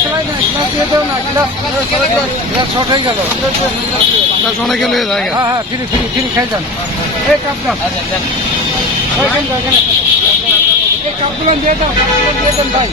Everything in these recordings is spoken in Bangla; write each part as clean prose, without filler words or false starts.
শোনা গেল ফ্রি ফ্রি ফ্রি খাই যান এই কাপটা এই কাপগুলো দিয়ে দাও ভাই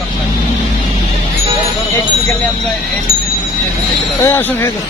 এই আসুন খেয়ে যান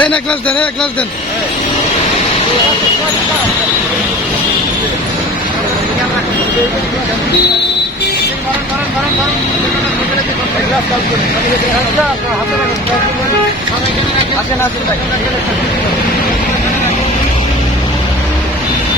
এই না গ্লাস দেন গ্লাস দেন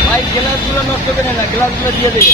ভাই গ্লাসগুলো নষ্ট করে না, গ্লাসগুলো দিয়ে দেবে।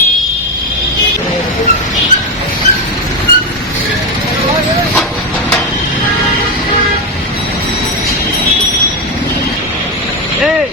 এই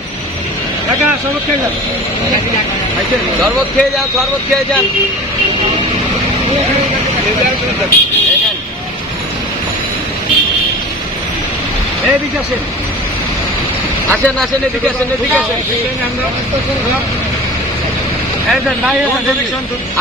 কাকা শরবত খেয়ে যান শরবত খেয়ে যান, শরবত খেয়ে যান। এদিকে আসেন আসেন আসেন, এদিকে আসেন, এদিকে আসেন,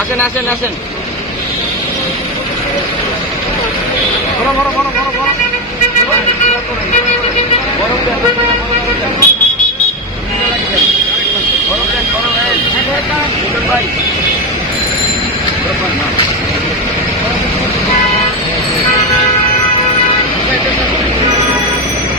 আসেন আসেন আসেন।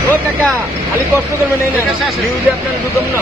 ও কাকা খালি কষ্ট করবেন এই না, নিউজে আপনার ঢুকম না।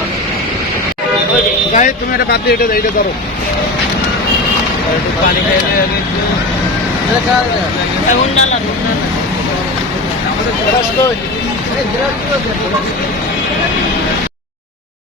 যাই তুমি এটা বাদ দিয়ে এটা ধরো পানি খেয়ে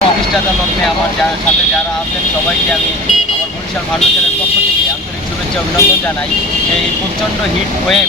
প্রতিষ্ঠাতা লগ্নে আমার সাথে যারা আছেন সবাইকে আমি আমার বরিশাল ফাউন্ডেশনের পক্ষ থেকে আন্তরিক শুভেচ্ছা অভিনন্দন জানাই। এই প্রচণ্ড হিট ওয়েভ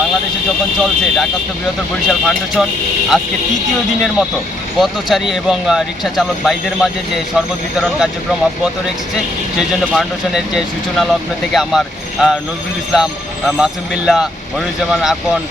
বাংলাদেশে যখন চলছে, ঢাকাস্থ বৃহত্তর বরিশাল ফাউন্ডেশন আজকে তৃতীয় দিনের মতো পথচারী এবং রিক্সা চালক ভাইদের মাঝে যে শরবত বিতরণ কার্যক্রম অব্যাহত রেখেছে, সেই জন্য ফাউন্ডেশনের যে সূচনা লগ্ন থেকে আমার নজরুল ইসলাম, মাসুম বিল্লাহ, মনিরুজ্জামান আকন,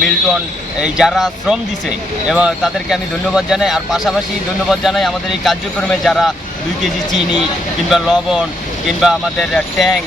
মিল্টন এই যারা শ্রম দিছে এবং তাদেরকে আমি ধন্যবাদ জানাই। আর পাশাপাশি ধন্যবাদ জানাই আমাদের এই কার্যক্রমে যারা 2 কেজি চিনি কিংবা লবণ কিংবা আমাদের ট্যাঙ্ক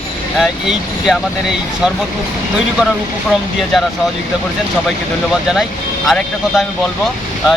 এই যে আমাদের এই শরবত তৈরি করার উপক্রম দিয়ে যারা সহযোগিতা করেছেন সবাইকে ধন্যবাদ জানাই। আর একটা কথা আমি বলবো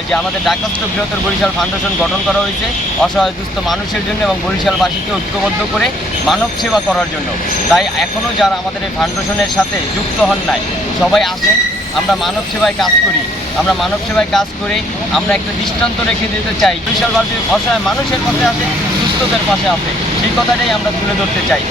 যে আমাদের ঢাকাস্থ বৃহত্তর বরিশাল ফাউন্ডেশন গঠন করা হয়েছে অসহায় দুস্থ মানুষের জন্য এবং বরিশালবাসীকে ঐক্যবদ্ধ করে মানব সেবা করার জন্য। তাই এখনও যারা আমাদের এই ফাউন্ডেশনের সাথে যুক্ত হন নাই সবাই আসেন, আমরা মানব সেবায় কাজ করি। আমরা মানব সেবায় কাজ করে আমরা একটা দৃষ্টান্ত রেখে দিতে চাই, বরিশালবাসী অসহায় মানুষের পাশে আছে, সুস্থদের পাশে আছে, সেই কথাটাই আমরা তুলে ধরতে চাই।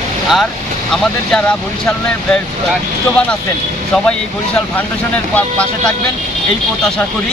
আর আমাদের যারা বরিশালের বিত্তবান আছেন সবাই এই বরিশাল ফাউন্ডেশনের পাশে থাকবেন এই প্রত্যাশা করি।